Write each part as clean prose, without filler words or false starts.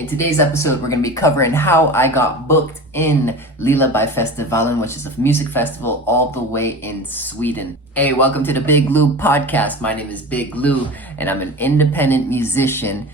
In today's episode, we're going to be covering how I got booked in Lilla by Festivalen, which is a music festival all the way in Sweden. Hey, welcome to the Big Lou podcast. My name is Big Lou, and I'm an independent musician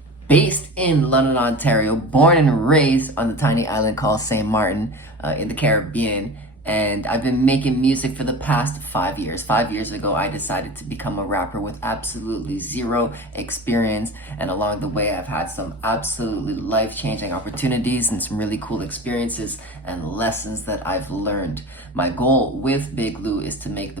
based in London, Ontario, born and raised on the tiny island called St. Martin in the Caribbean. And I've been making music for the past 5 years. 5 years ago, I decided to become a rapper with absolutely zero experience. And along the way, I've had some absolutely life-changing opportunities and some really cool experiences and lessons that I've learned. My goal with Big Lou is to make the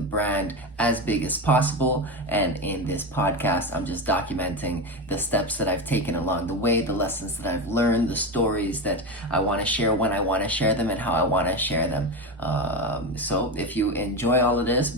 brand as big as possible. And in this podcast, I'm just documenting the steps that I've taken along the way, the lessons that I've learned, the stories that I want to share when I want to share them and how I want to share them. So if you enjoy all of this,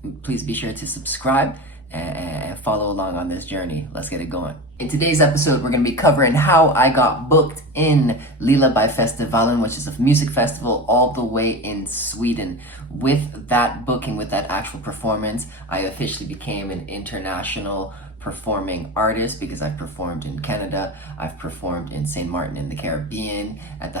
please be sure to subscribe and follow along on this journey. Let's get it going. In today's episode, we're going to be covering how I got booked in Lilla by Festivalen, which is a music festival all the way in Sweden. With that booking, with that actual performance, I officially became an international performing artist because I've performed in Canada, I've performed in St. Martin in the Caribbean at the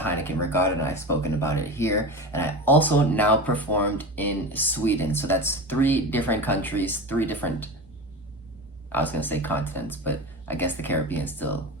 Heineken Regatta, and I've spoken about it here. And I also now performed in Sweden. So that's 3 different countries, 3 different, I was going to say continents, but I guess the Caribbean is still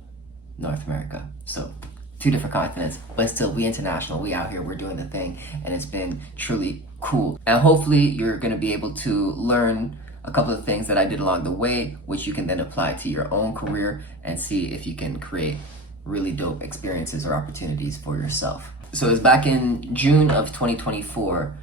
North America. So 2 different continents, but still, we international, we out here, we're doing the thing, and it's been truly cool. And hopefully you're going to be able to learn a couple of things that I did along the way, which you can then apply to your own career and see if you can create really dope experiences or opportunities for yourself. So it was back in June of 2024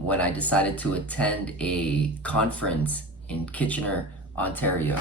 when I decided to attend a conference in Kitchener, Ontario.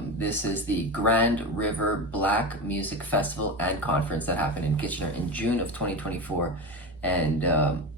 This is the Grand River Black Music Festival and Conference that happened in Kitchener in June of 2024. And I'm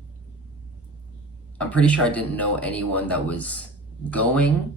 pretty sure I didn't know anyone that was going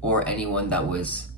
or anyone that was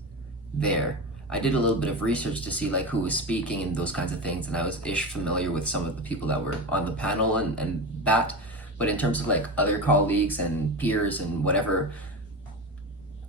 there. I did a little bit of research to see like who was speaking and those kinds of things, and I was familiar with some of the people that were on the panel and that, but in terms of like other colleagues and peers and whatever,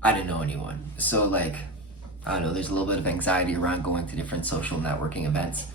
I didn't know anyone. So like, I don't know, there's a little bit of anxiety around going to different social networking events.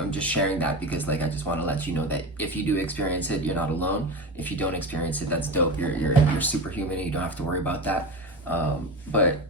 I'm just sharing that because like I just want to let you know that if you do experience it, you're not alone. If you don't experience it, that's dope. You're superhuman and you don't have to worry about that. But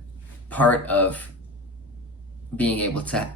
part of being able to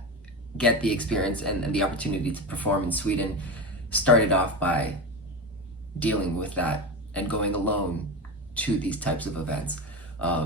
get the experience and the opportunity to perform in Sweden started off by dealing with that and going alone to these types of events.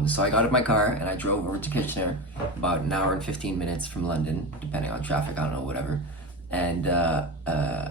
So I got out of my car and I drove over to Kitchener, about an hour and 15 minutes from London, depending on traffic, I don't know, whatever. And I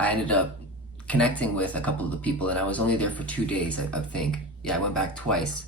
ended up connecting with a couple of the people, and I was only there for 2 days, I think. Yeah, I went back twice,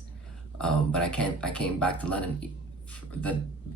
but I came back to London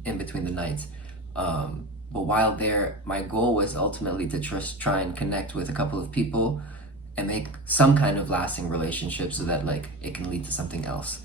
in between the nights. But while there, my goal was ultimately to just try and connect with a couple of people and make some kind of lasting relationship so that like it can lead to something else.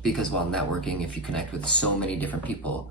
Because while networking, if you connect with so many different people,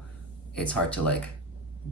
it's hard to like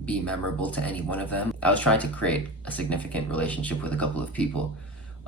be memorable to any one of them. I was trying to create a significant relationship with a couple of people,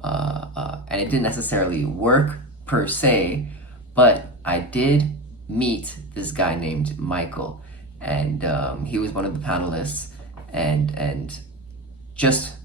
and it didn't necessarily work per se, but I did meet this guy named Michael, and he was one of the panelists, and just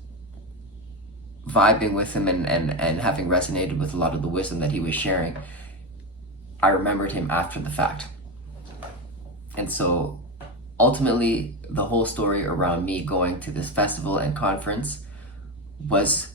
vibing with him and having resonated with a lot of the wisdom that he was sharing, I remembered him after the fact. And so ultimately, the whole story around me going to this festival and conference was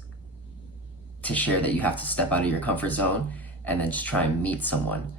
to share that you have to step out of your comfort zone and then just try and meet someone.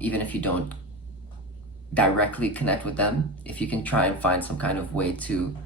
Even if you don't directly connect with them, if you can try and find some kind of way to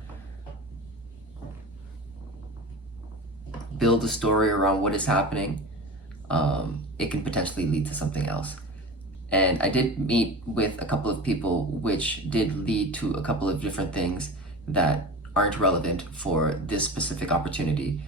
build a story around what is happening, it can potentially lead to something else. And I did meet with a couple of people, which did lead to a couple of different things that aren't relevant for this specific opportunity.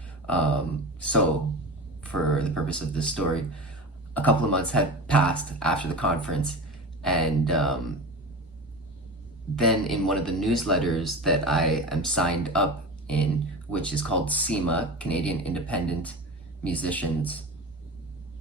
So for the purpose of this story, a couple of months had passed after the conference, and then in one of the newsletters that I am signed up in, which is called SEMA, Canadian Independent Musicians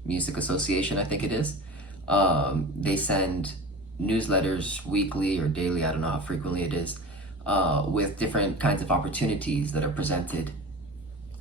Music Association, I think it is, they send newsletters weekly or daily, I don't know how frequently it is, with different kinds of opportunities that are presented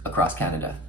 across Canada.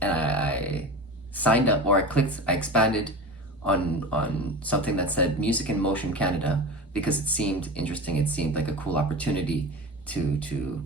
And I signed up, or I expanded on something that said Music in Motion Canada, because it seemed interesting. It seemed like a cool opportunity to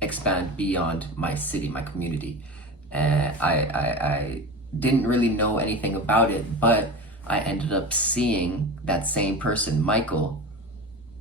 expand beyond my city, my community. And I didn't really know anything about it, but I ended up seeing that same person, Michael,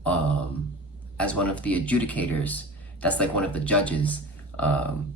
as one of the adjudicators. That's like one of the judges on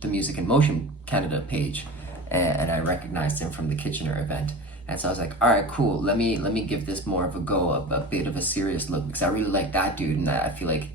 the Music in Motion Canada page, and I recognized him from the Kitchener event. And so I was like, all right, cool. Let me give this more of a go, a bit of a serious look, because I really like that dude, and I feel like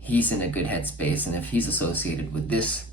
he's in a good headspace. And if he's associated with this,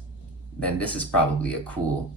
then this is probably a cool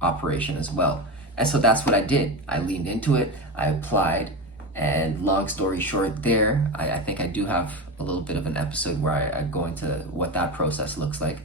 operation as well. And so that's what I did. I leaned into it. I applied. And long story short there, I think I do have a little bit of an episode where I go into what that process looks like.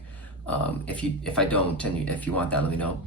If I don't, and if you want that, let me know.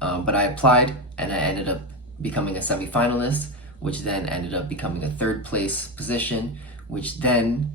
But I applied, and I ended up becoming a semifinalist, which then ended up becoming a third place position, which then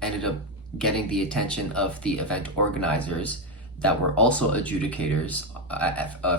ended up getting the attention of the event organizers that were also adjudicators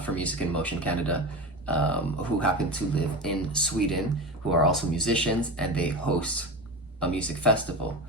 for Music in Motion Canada, who happen to live in Sweden, who are also musicians, and they host a music festival.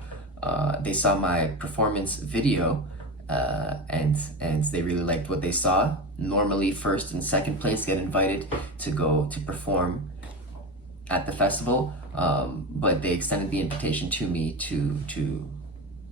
They saw my performance video, and they really liked what they saw. Normally, first and second place get invited to go to perform at the festival, but they extended the invitation to me to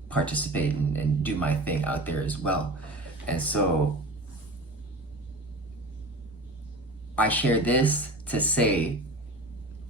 participate and do my thing out there as well. And so I share this to say,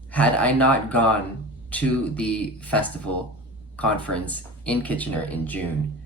had I not gone to the festival conference in Kitchener in June,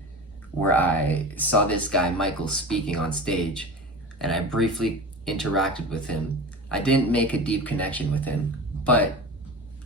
where I saw this guy Michael speaking on stage, and I briefly interacted with him, I didn't make a deep connection with him, but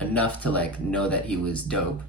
enough to like know that he was dope.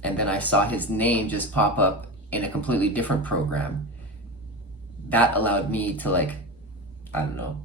And then I saw his name just pop up in a completely different program. That allowed me to, like, I don't know,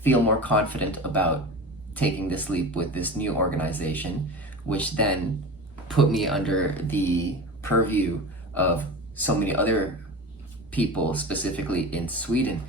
feel more confident about taking this leap with this new organization, which then put me under the purview of so many other people, specifically in Sweden,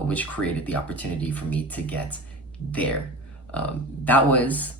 which created the opportunity for me to get there. That was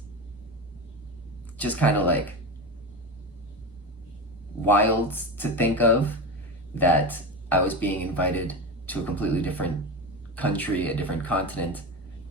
just kind of like wild to think of, that I was being invited to a completely different country, a different continent,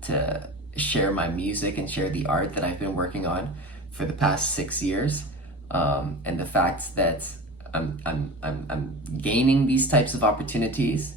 to share my music and share the art that I've been working on for the past 6 years. And the fact that I'm gaining these types of opportunities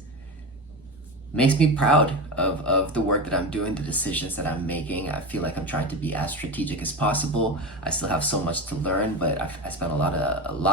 makes me proud of the work that I'm doing, the decisions that I'm making. I feel like I'm trying to be as strategic as possible. I still have so much to learn, but I spent a lot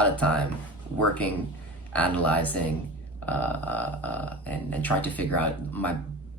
of time working, analyzing, and trying to figure out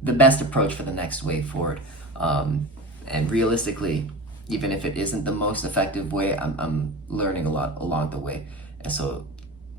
the best approach for the next way forward. And realistically, even if it isn't the most effective way, I'm learning a lot along the way. And so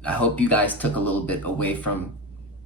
I hope you guys took a little bit away from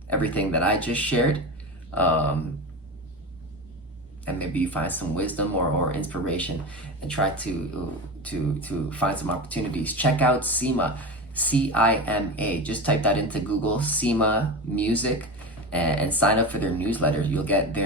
everything that I just shared. And maybe you find some wisdom or inspiration, and try to find some opportunities. Check out SEMA, CIMA. Just type that into Google, SEMA Music, and sign up for their newsletter. You'll get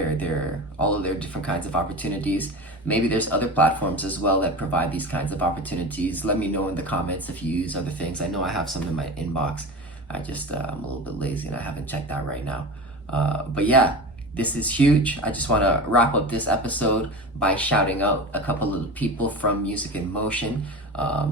all of their different kinds of opportunities. Maybe there's other platforms as well that provide these kinds of opportunities. Let me know in the comments if you use other things. I know I have some in my inbox. I'm a little bit lazy and I haven't checked that right now. But yeah, this is huge. I just want to wrap up this episode by shouting out a couple of the people from Music in Motion.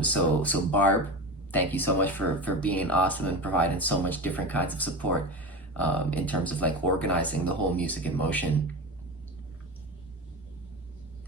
So Barb, thank you so much for being awesome and providing so much different kinds of support in terms of like organizing the whole Music in Motion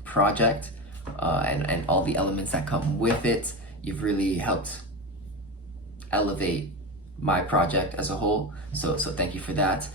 project, and all the elements that come with it. You've really helped elevate my project as a whole, so thank you for that.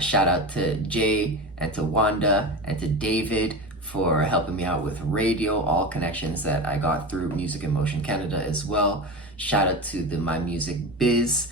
Shout out to Jay and to Wanda and to David for helping me out with radio, all connections that I got through Music in Motion Canada as well. Shout out to the My Music Biz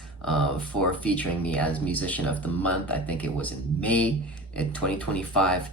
for featuring me as Musician of the Month. I think it was in May in 2025.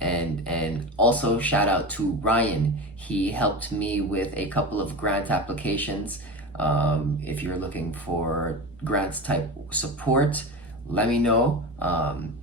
And also shout out to Ryan. He helped me with a couple of grant applications. If you're looking for grants type support, let me know,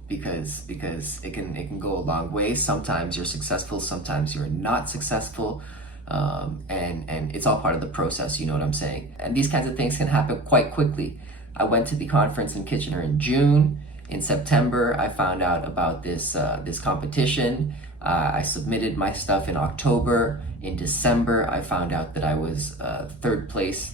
because it can go a long way. Sometimes you're successful, sometimes you're not successful, and it's all part of the process. You know what I'm saying? And these kinds of things can happen quite quickly. I went to the conference in Kitchener in June. In September, I found out about this competition. I submitted my stuff in October. In December, I found out that I was a third place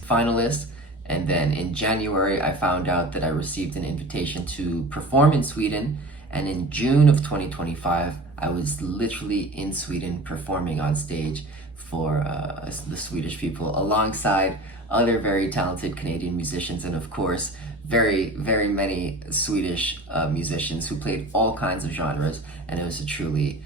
finalist. And then in January, I found out that I received an invitation to perform in Sweden. And in June of 2025, I was literally in Sweden performing on stage for the Swedish people alongside other very talented Canadian musicians, and of course, very, very many Swedish musicians who played all kinds of genres, and it was a truly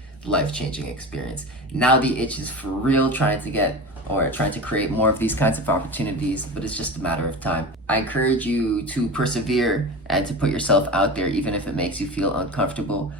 life-changing experience. Now the itch is for real, trying to create more of these kinds of opportunities, but it's just a matter of time. I encourage you to persevere and to put yourself out there, even if it makes you feel uncomfortable.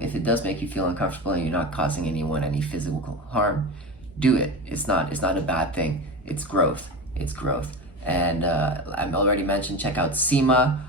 If it does make you feel uncomfortable and you're not causing anyone any physical harm, do it. It's not a bad thing. It's growth. It's growth. And I've already mentioned, check out SEMA.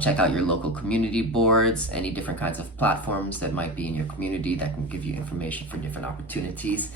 Check out your local community boards, any different kinds of platforms that might be in your community that can give you information for different opportunities.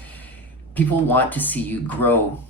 People want to see you grow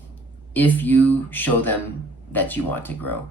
if you show them that you want to grow.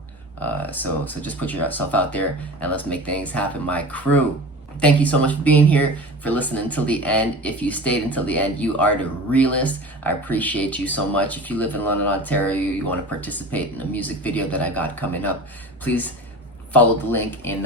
So just put yourself out there and let's make things happen, my crew. Thank you so much for being here, for listening until the end. If you stayed until the end, you are the realest. I appreciate you so much. If you live in London, Ontario, you want to participate in a music video that I got coming up, please follow the link in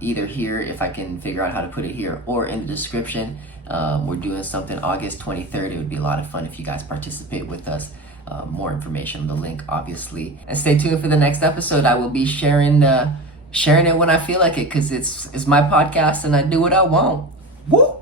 either here, if I can figure out how to put it here, or in the description. We're doing something August 23rd. It would be a lot of fun if you guys participate with us. More information on the link, obviously. And stay tuned for the next episode. I will be sharing it when I feel like it, because it's my podcast and I do what I want. Woo!